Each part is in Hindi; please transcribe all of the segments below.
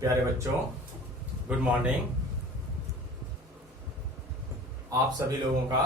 प्यारे बच्चों, गुड मॉर्निंग। आप सभी लोगों का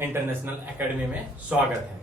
इंटरनेशनल एकेडमी में स्वागत है।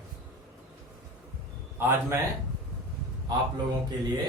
आज मैं आप लोगों के लिए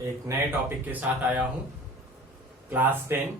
एक नए टॉपिक के साथ आया हूं। क्लास 10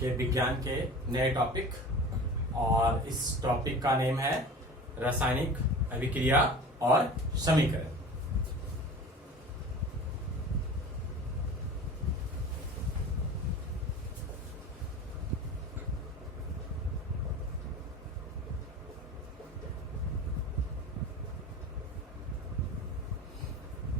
के विज्ञान के नए टॉपिक, और इस टॉपिक का नेम है रासायनिक अभिक्रिया और समीकरण।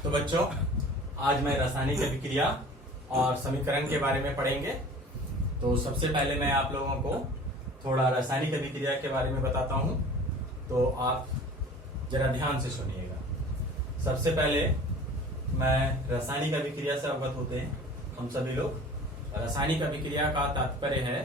तो बच्चों, आज मैं रासायनिक अभिक्रिया और समीकरण के बारे में पढ़ेंगे। तो सबसे पहले मैं आप लोगों को थोड़ा रासायनिक अभिक्रिया के बारे में बताता हूं, तो आप जरा ध्यान से सुनिएगा। सबसे पहले मैं रासायनिक अभिक्रिया से अवगत होते हैं हम सभी लोग। रासायनिक अभिक्रिया का तात्पर्य है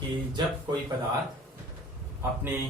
कि जब कोई पदार्थ अपने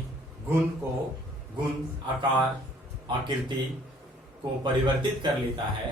गुण, आकार, आकृति को परिवर्तित कर लेता है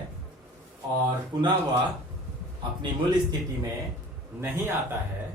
और पुनः वह अपनी मूल स्थिति में नहीं आता है,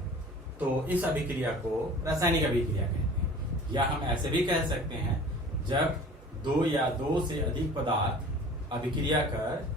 तो इस अभिक्रिया को रासायनिक अभिक्रिया कहते हैं। या हम ऐसे भी कह सकते हैं, जब दो या दो से अधिक पदार्थ अभिक्रिया कर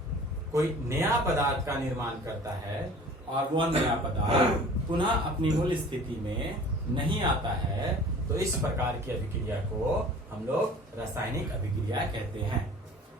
कोई नया पदार्थ का निर्माण करता है और वह नया पदार्थ पुनः अपनी मूल स्थिति में नहीं आता है, तो इस प्रकार की अभिक्रिया को हम लोग रासायनिक अभिक्रिया कहते हैं।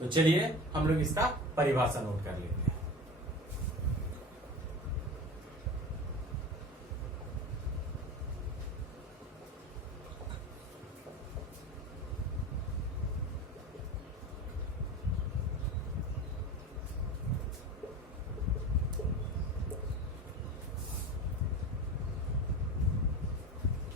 तो चलिए हम लोग इसका परिभाषा नोट कर लेते हैं।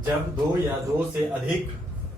जब दो या दो से अधिक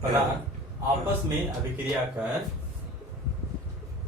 पदार्थ आपस में अभिक्रिया कर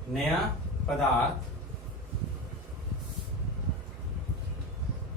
नया पदार्थ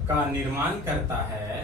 का निर्माण करता है,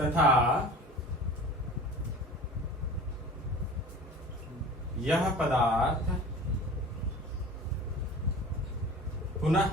तथा यह पदार्थ पुनः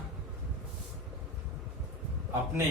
अपने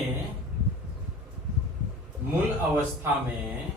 मूल अवस्था में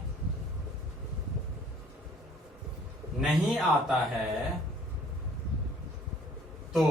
नहीं आता है, तो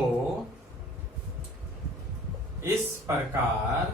इस प्रकार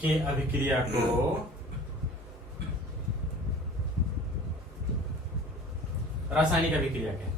के अभिक्रिया को रासायनिक अभिक्रिया कहते हैं।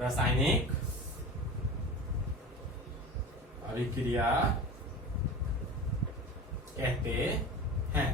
रासायनिक अभिक्रिया कहते हैं।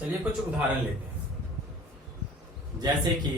चलिए कुछ उदाहरण लेते हैं। जैसे कि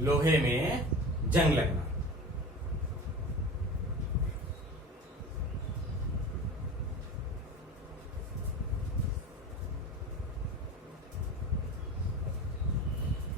लोहे में जंग लगना।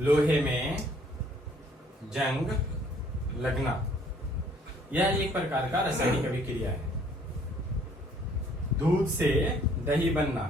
लोहे में जंग लगना यह एक प्रकार का रासायनिक अभिक्रिया है। दूध से दही बनना,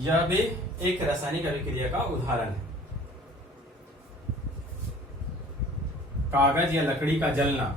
यह भी एक रासायनिक अभिक्रिया का उदाहरण है। कागज या लकड़ी का जलना,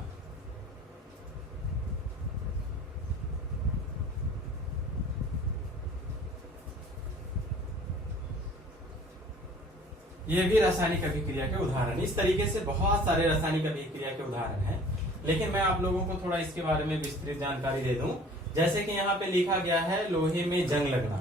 ये भी रासायनिक अभिक्रिया के उदाहरण। इस तरीके से बहुत सारे रासायनिक अभिक्रिया के उदाहरण हैं, लेकिन मैं आप लोगों को थोड़ा इसके बारे में विस्तृत जानकारी दे दूं। जैसे कि यहाँ पे लिखा गया है लोहे में जंग लगना,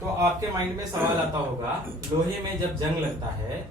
तो आपके माइंड में सवाल आता होगा, लोहे में जब जंग लगता है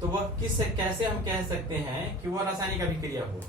तो वह कैसे हम कह सकते हैं कि वह रासायनिक अभिक्रिया हो।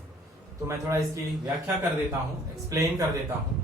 तो मैं थोड़ा इसकी व्याख्या कर देता हूँ, एक्सप्लेन कर देता हूँ।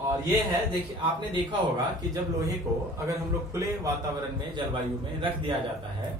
और ये है, देखिए आपने देखा होगा कि जब लोहे को अगर हम लोग खुले वातावरण में, जलवायु में रख दिया जाता है,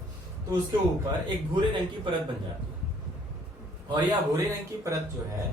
तो उसके ऊपर एक भूरे रंग की परत बन जाती है। और यह भूरे रंग की परत जो है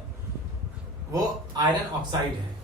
वो आयरन ऑक्साइड है।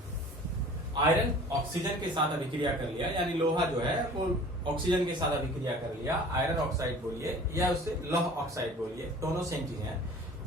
आयरन ऑक्सीजन के साथ अभिक्रिया कर लिया, यानी लोहा जो है वो ऑक्सीजन के साथ अभिक्रिया कर लिया, आयरन ऑक्साइड बोलिए या उससे लौह ऑक्साइड बोलिए, दोनों सेम चीजें हैं,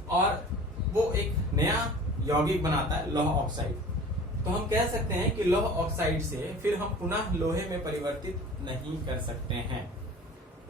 और वो एक नया यौगिक बनाता है लौह ऑक्साइड। तो हम कह सकते हैं कि लौह ऑक्साइड से फिर हम पुनः लोहे में परिवर्तित नहीं कर सकते हैं,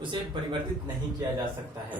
उसे परिवर्तित नहीं किया जा सकता है।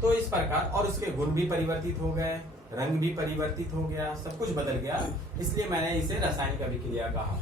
तो इस प्रकार, और उसके गुण भी परिवर्तित हो गए, रंग भी परिवर्तित हो गया, सब कुछ बदल गया, इसलिए मैंने इसे रासायनिक अभिक्रिया कहा।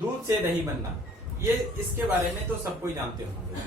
दूध से दही बनना, ये इसके बारे में तो सब कोई जानते होंगे,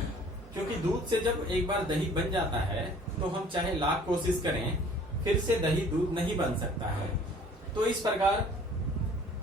क्योंकि दूध से जब एक बार दही बन जाता है तो हम चाहे लाख कोशिश करें फिर से दही दूध नहीं बन सकता है। तो इस प्रकार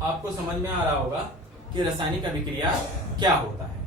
आपको समझ में आ रहा होगा कि रासायनिक अभिक्रिया क्या होता है।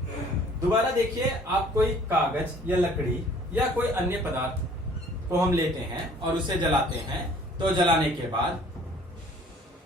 दोबारा देखिए, आप कोई कागज या लकड़ी या कोई अन्य पदार्थ को हम लेते हैं और उसे जलाते हैं, तो जलाने के बाद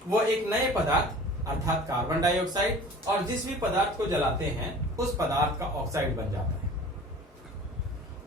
वो एक नए पदार्थ अर्थात कार्बन डाइऑक्साइड, और जिस भी पदार्थ को जलाते हैं उस पदार्थ का ऑक्साइड बन जाता है,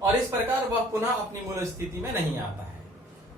और इस प्रकार वह पुनः अपनी मूल स्थिति में नहीं आता है।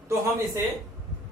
तो हम इसे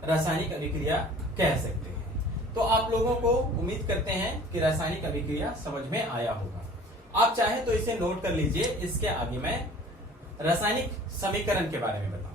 रासायनिक अभिक्रिया कह सकते हैं। तो आप लोगों को उम्मीद करते हैं कि रासायनिक अभिक्रिया समझ में आया होगा। आप चाहे तो इसे नोट कर लीजिए, इसके आगे मैं रासायनिक समीकरण के बारे में बताऊंगा।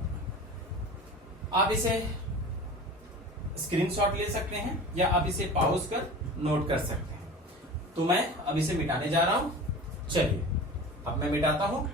आप इसे स्क्रीनशॉट ले सकते हैं या आप इसे पॉज कर नोट कर सकते हैं। तो मैं अब इसे मिटाने जा रहा हूं। चलिए अब मैं मिटाता हूं।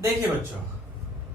देखिए बच्चों,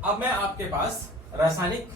अब मैं आपके पास रासायनिक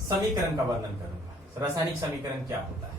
समीकरण का वर्णन करूंगा। रासायनिक समीकरण क्या होता है?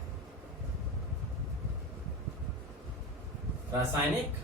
रासायनिक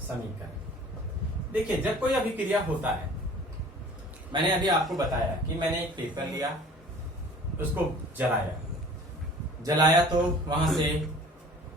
समीकरण, देखिए जब कोई अभिक्रिया होता है, मैंने अभी आपको बताया कि मैंने एक पेपर लिया, उसको जलाया तो वहां से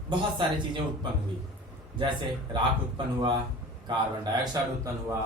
बहुत सारी चीजें उत्पन्न हुई, जैसे राख उत्पन्न हुआ, कार्बन डाइऑक्साइड उत्पन्न हुआ।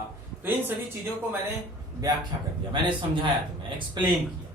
तो इन सभी चीजों को मैंने व्याख्या कर दिया, मैंने समझाया, तुम्हें एक्सप्लेन किया।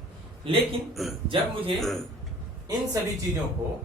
लेकिन जब मुझे इन सभी चीजों को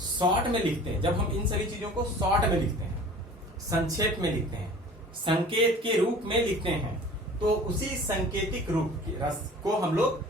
शॉर्ट में लिखते हैं, जब हम इन सभी चीजों को शॉर्ट में लिखते हैं, संक्षेप में लिखते हैं, संकेत के रूप में लिखते हैं, तो उसी संकेतिक रूप को हम लोग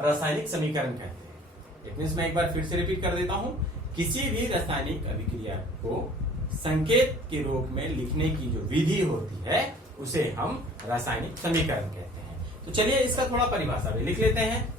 रासायनिक समीकरण कहते हैं। इट मींस, मैं एक बार फिर से रिपीट कर देता हूं, किसी भी रासायनिक अभिक्रिया को संकेत के रूप में लिखने की जो विधि होती है उसे हम रासायनिक समीकरण कहते हैं। तो चलिए इसका थोड़ा परिभाषा भी लिख लेते हैं।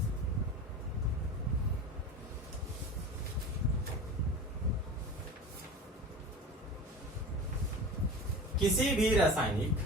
किसी भी रासायनिक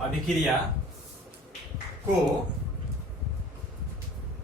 अभिक्रिया को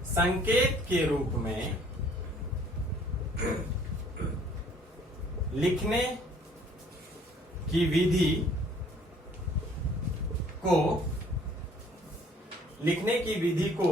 संकेत के रूप में लिखने की विधि को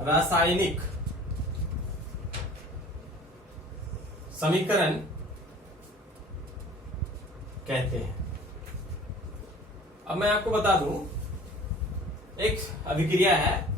रासायनिक समीकरण कहते हैं। अब मैं आपको बता दूं, एक अभिक्रिया है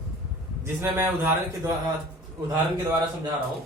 जिसमें मैं उदाहरण के द्वारा समझा रहा हूं,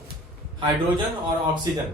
हाइड्रोजन और ऑक्सीजन।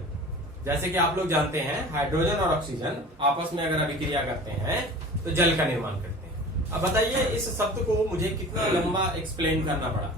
जैसे कि आप लोग जानते हैं, हाइड्रोजन और ऑक्सीजन आपस में अगर अभिक्रिया करते हैं तो जल का निर्माण करते हैं। अब बताइए, इस शब्द को मुझे कितना लंबा एक्सप्लेन करना पड़ा।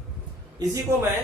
इसी को मैं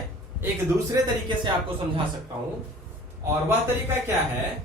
एक दूसरे तरीके से आपको समझा सकता हूं, और वह तरीका क्या है?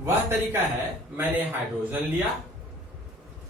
वह तरीका है, मैंने हाइड्रोजन लिया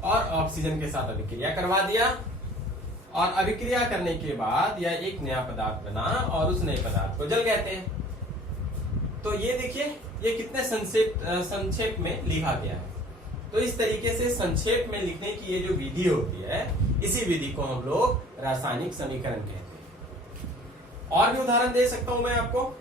और ऑक्सीजन के साथ अभिक्रिया करवा दिया, और अभिक्रिया करने के बाद यह एक नया पदार्थ बना, और उस नए पदार्थ को जल कहते हैं। तो ये देखिए, ये कितने संक्षेप में लिखा गया है। तो इस तरीके से संक्षेप में लिखने की ये जो विधि होती है, इसी विधि को हम लोग रासायनिक समीकरण कहते हैं। और भी उदाहरण दे सकता हूं मैं आपको,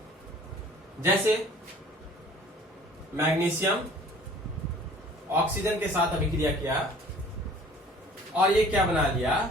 जैसे मैग्नीशियम ऑक्सीजन के साथ अभिक्रिया किया और ये क्या बना लिया?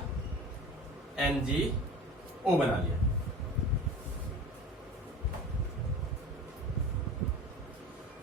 MgO बना लिया।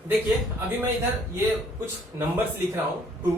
देखिए, अभी मैं इधर ये कुछ नंबर्स लिख रहा हूं, 2,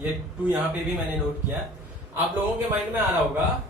ये 2 यहां पे भी मैंने नोट किया। आप लोगों के माइंड में आ रहा होगा,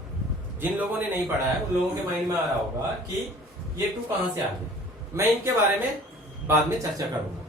जिन लोगों ने नहीं पढ़ा है उन लोगों के माइंड में आ रहा होगा कि ये 2 कहां से आ गया। मैं इनके बारे में बाद में चर्चा करूंगा।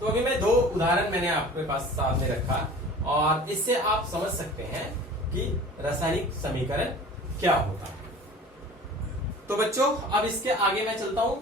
तो अभी मैं 2 उदाहरण मैंने आपके पास सामने रखा और इससे आप समझ सकते हैं कि रासायनिक समीकरण क्या होता है। तो बच्चों अब इसके आगे मैं चलता हूं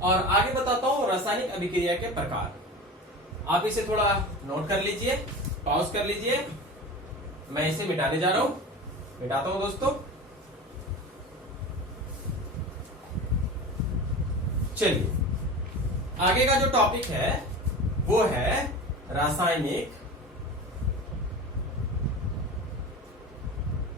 और आगे बताता हूं रासायनिक अभिक्रिया के प्रकार। आप इसे थोड़ा नोट कर लीजिए, पॉज कर लीजिए। मैं इसे मिटाने जा रहा हूं, मिटाता हूं दोस्तों। चलिए आगे का जो टॉपिक है वो है रासायनिक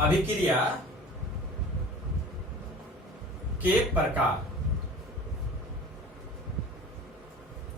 अभिक्रिया के प्रकार।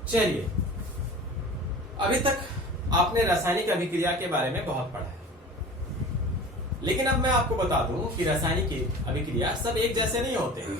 चलिए अभी तक आपने रासायनिक अभिक्रिया के बारे में बहुत पढ़ा है, लेकिन अब मैं आपको बता दूं कि रासायनिक अभिक्रिया सब एक जैसे नहीं होते हैं।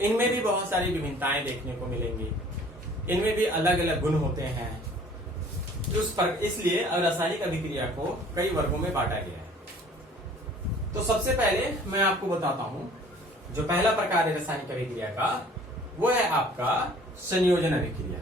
इनमें भी बहुत सारी विभिन्नताएं देखने को मिलेंगी, इनमें भी अलग अलग गुण होते हैं। इसलिए रासायनिक अभिक्रिया को कई वर्गों में बांटा गया है। तो सबसे पहले मैं आपको बताता हूं, जो पहला प्रकार है रासायनिक अभिक्रिया का वो है आपका संयोजन अभिक्रिया।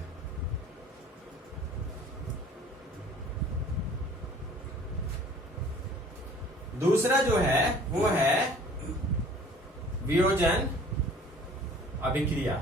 दूसरा जो है वो है वियोजन अभिक्रिया।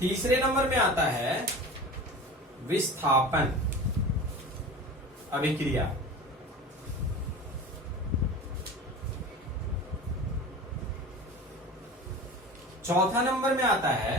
तीसरे नंबर में आता है विस्थापन अभिक्रिया। चौथा नंबर में आता है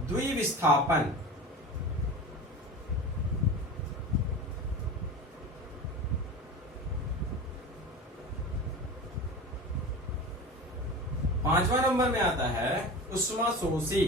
द्विविस्थापन। पांचवा नंबर में आता है उष्माशोषी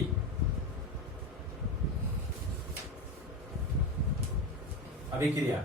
अभिक्रिया।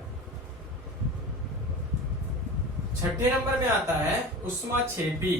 छठे नंबर में आता है उष्माक्षेपी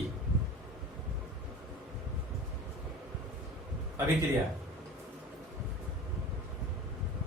अभिक्रिया।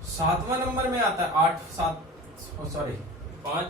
सातवां नंबर में आता है 5,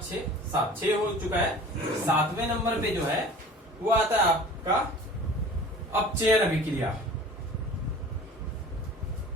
6, 7 6 हो चुका है। सातवें नंबर पे जो है वो आता है आपका अपचयन अभिक्रिया।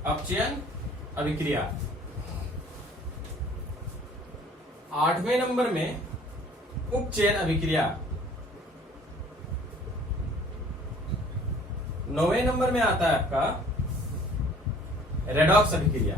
अपचयन अभिक्रिया। 8वें नंबर में उपचयन अभिक्रिया। 9वें नंबर में आता है आपका रेडॉक्स अभिक्रिया।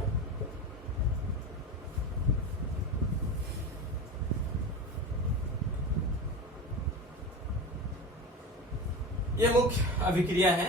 ये मुख्य अभिक्रिया है,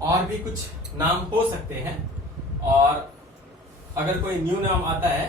और भी कुछ नाम हो सकते हैं, और अगर कोई न्यू नाम आता है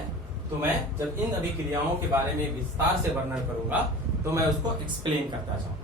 तो मैं जब इन अभिक्रियाओं के बारे में विस्तार से वर्णन करूंगा तो मैं उसको एक्सप्लेन करता जाऊं।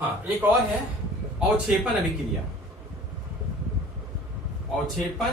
हाँ, एक और है अवक्षेपण अभिक्रिया। अवक्षेपण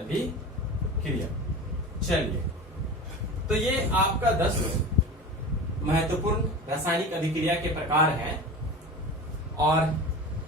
अभिक्रिया। चलिए, तो ये आपका 10 महत्वपूर्ण रासायनिक अभिक्रिया के प्रकार हैं, और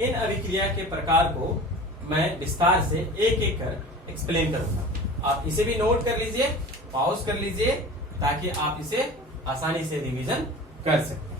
इन अभिक्रिया के प्रकार को मैं विस्तार से एक एक कर एक्सप्लेन करूंगा। आप इसे भी नोट कर लीजिए, पॉज कर लीजिए, ताकि आप इसे आसानी से रिवीजन कर सकें।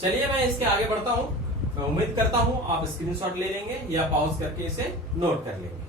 चलिए मैं इसके आगे बढ़ता हूं। मैं उम्मीद करता हूं आप स्क्रीनशॉट ले लेंगे या पॉज करके इसे नोट कर लेंगे।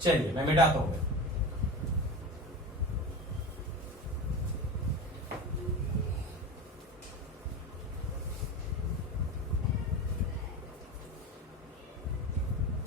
चलिए मैं मिटाता हूं।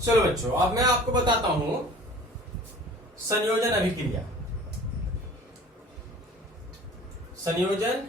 चलो बच्चों, अब मैं आपको बताता हूं संयोजन अभिक्रिया। संयोजन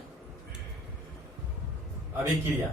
अभिक्रिया।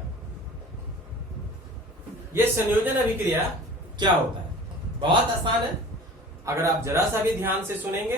ये संयोजन अभिक्रिया क्या होता है? बहुत आसान है। अगर आप जरा सा भी ध्यान से सुनेंगे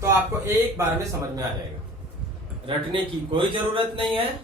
तो आपको एक बार में समझ में आ जाएगा। रटने की कोई जरूरत नहीं है।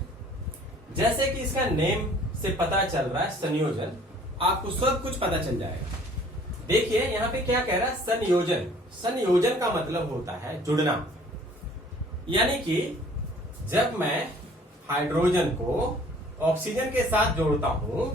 जैसे कि इसका नेम से पता चल रहा है संयोजन, आपको सब कुछ पता चल जाएगा। देखिए यहां पे क्या कह रहा है, संयोजन। संयोजन का मतलब होता है जुड़ना। यानी कि जब मैं हाइड्रोजन को ऑक्सीजन के साथ जोड़ता हूं,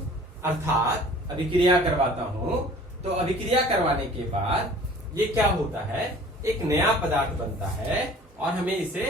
अर्थात अभिक्रिया करवाता हूं, तो अभिक्रिया करवाने के बाद ये क्या होता है, एक नया पदार्थ बनता है और हमें इसे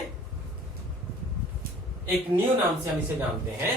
एक न्यू नाम से हम इसे जानते हैं,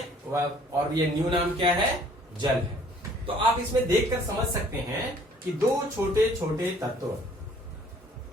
और ये न्यू नाम क्या है? जल है। तो आप इसमें देखकर समझ सकते हैं कि दो छोटे छोटे तत्व,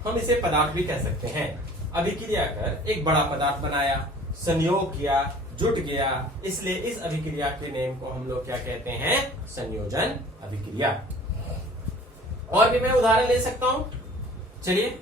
हम इसे पदार्थ भी कह सकते हैं, अभिक्रिया कर एक बड़ा पदार्थ बनाया, संयोग किया, जुट गया, इसलिए इस अभिक्रिया के नेम को हम लोग क्या कहते हैं? संयोजन अभिक्रिया। और भी मैं उदाहरण ले सकता हूं। चलिए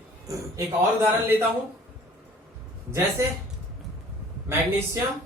एक और उदाहरण लेता हूं, जैसे मैग्नीशियम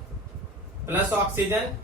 प्लस ऑक्सीजन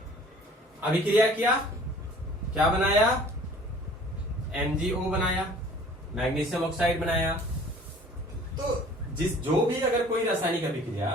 अभिक्रिया किया, क्या बनाया? MgO बनाया, मैग्नीशियम ऑक्साइड बनाया। तो जो भी अगर कोई रासायनिक अभिक्रिया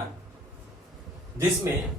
जिसमें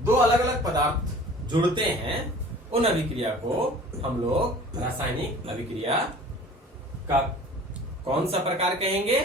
दो अलग अलग पदार्थ जुड़ते हैं, उन अभिक्रिया को हम लोग रासायनिक अभिक्रिया का कौन सा प्रकार कहेंगे?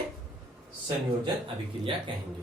संयोजन अभिक्रिया कहेंगे।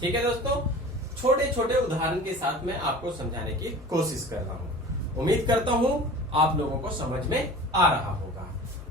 ठीक है दोस्तों, छोटे छोटे उदाहरण के साथ मैं आपको समझाने की कोशिश कर रहा हूं। उम्मीद करता हूं आप लोगों को समझ में आ रहा होगा।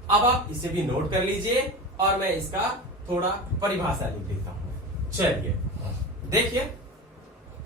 अब आप इसे भी नोट कर लीजिए और मैं इसका थोड़ा परिभाषा लिख देता हूं। चलिए देखिए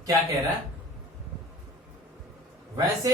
क्या कह रहा है। वैसे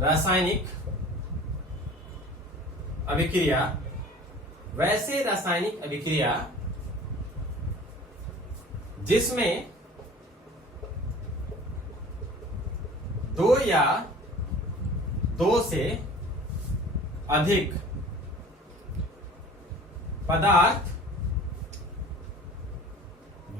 रासायनिक अभिक्रिया, वैसे रासायनिक अभिक्रिया जिसमें दो या दो से अधिक पदार्थ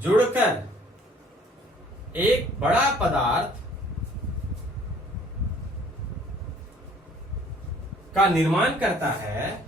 जुड़कर एक बड़ा पदार्थ का निर्माण करता है,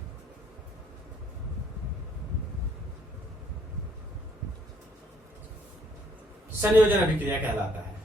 संयोजन अभिक्रिया कहलाता है।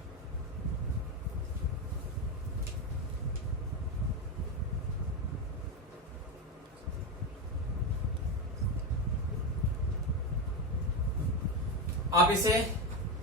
आप इसे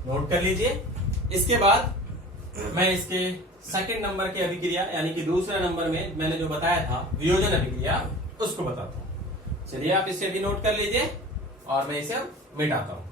नोट कर लीजिए। इसके बाद मैं इसके सेकंड नंबर की अभिक्रिया यानी कि दूसरे नंबर में मैंने जो बताया था वियोजन अभिक्रिया, उसको बताता हूं। चलिए आप इसे भी नोट कर लीजिए और मैं इसे मिटाता हूं।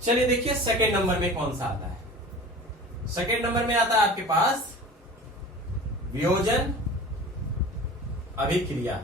चलिए देखिए सेकंड नंबर में कौन सा आता है। सेकंड नंबर में आता है आपके पास वियोजन अभिक्रिया।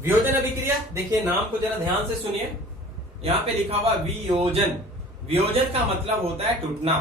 वियोजन अभिक्रिया, देखिए नाम को जरा ध्यान से सुनिए। यहां पे लिखा हुआ वियोजन। वियोजन का मतलब होता है टूटना,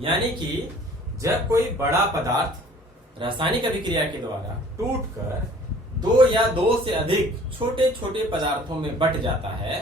यानी कि जब कोई बड़ा पदार्थ रासायनिक अभिक्रिया के द्वारा टूटकर दो या दो से अधिक छोटे छोटे पदार्थों में बट जाता है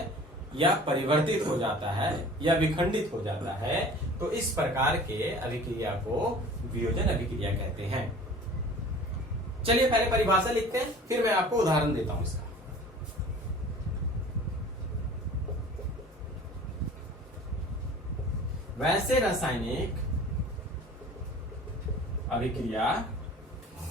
या परिवर्तित हो जाता है या विखंडित हो जाता है, तो इस प्रकार के अभिक्रिया को वियोजन अभिक्रिया कहते हैं। चलिए पहले परिभाषा लिखते हैं, फिर मैं आपको उदाहरण देता हूं इसका। वैसे रासायनिक अभिक्रिया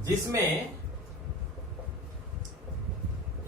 जिसमें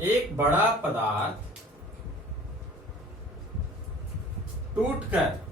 एक बड़ा पदार्थ टूटकर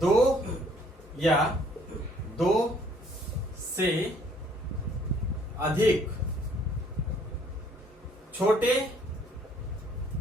दो या दो से अधिक छोटे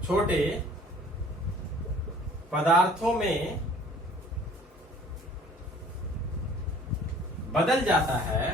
छोटे पदार्थों में बदल जाता है,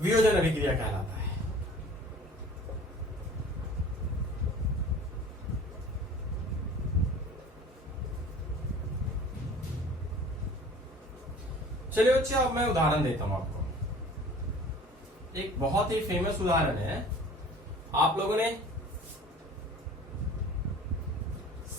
वियोजन अभिक्रिया कहलाता है। चलिए बच्चे अब मैं उदाहरण देता हूं आपको। एक बहुत ही फेमस उदाहरण है, आप लोगों ने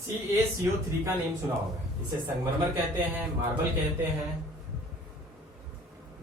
CaCO3 का नेम सुना होगा। इसे संगमरमर कहते हैं, मार्बल कहते हैं,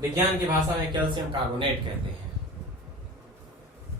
विज्ञान की भाषा में कैल्शियम कार्बोनेट कहते हैं।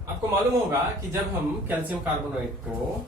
आपको मालूम होगा कि जब हम कैल्शियम कार्बोनेट को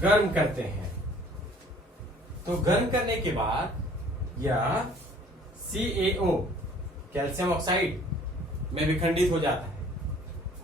गर्म करते हैं तो गर्म करने के बाद या CaO कैल्शियम ऑक्साइड में विखंडित हो जाता है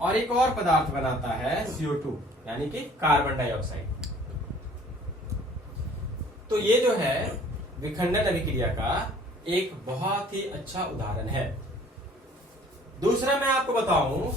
और एक और पदार्थ बनाता है CO2 यानी कि कार्बन डाइऑक्साइड। तो ये जो है विखंडन अभिक्रिया का एक बहुत ही अच्छा उदाहरण है। दूसरा मैं आपको बताऊं,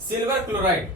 सिल्वर क्लोराइड।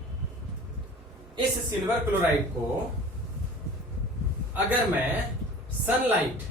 इस सिल्वर क्लोराइड को अगर मैं सनलाइट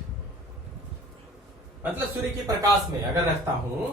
मतलब सूर्य के प्रकाश में अगर रखता हूं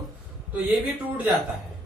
तो ये भी टूट जाता है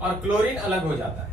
और क्लोरीन अलग हो जाता है।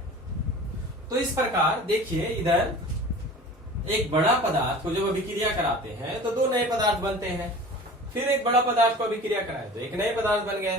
तो इस प्रकार देखिए, इधर एक बड़ा पदार्थ को जब अभिक्रिया कराते हैं तो दो नए पदार्थ बनते हैं, फिर एक बड़ा पदार्थ को अभिक्रिया कराए तो एक नए पदार्थ बन गए।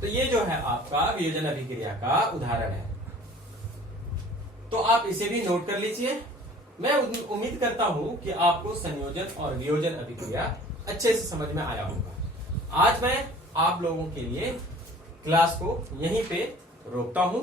तो ये जो है आपका वियोजन अभिक्रिया का उदाहरण है। तो आप इसे भी नोट कर लीजिए। मैं उम्मीद करता हूं कि आपको संयोजन और वियोजन अभिक्रिया अच्छे से समझ में आया होगा। आज मैं आप लोगों के लिए क्लास को यहीं पे रोकता हूं।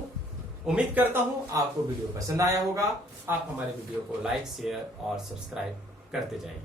उम्मीद करता हूं आपको वीडियो पसंद आया होगा। आप हमारे वीडियो को लाइक, शेयर और सब्सक्राइब करते जाइए।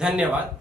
धन्यवाद।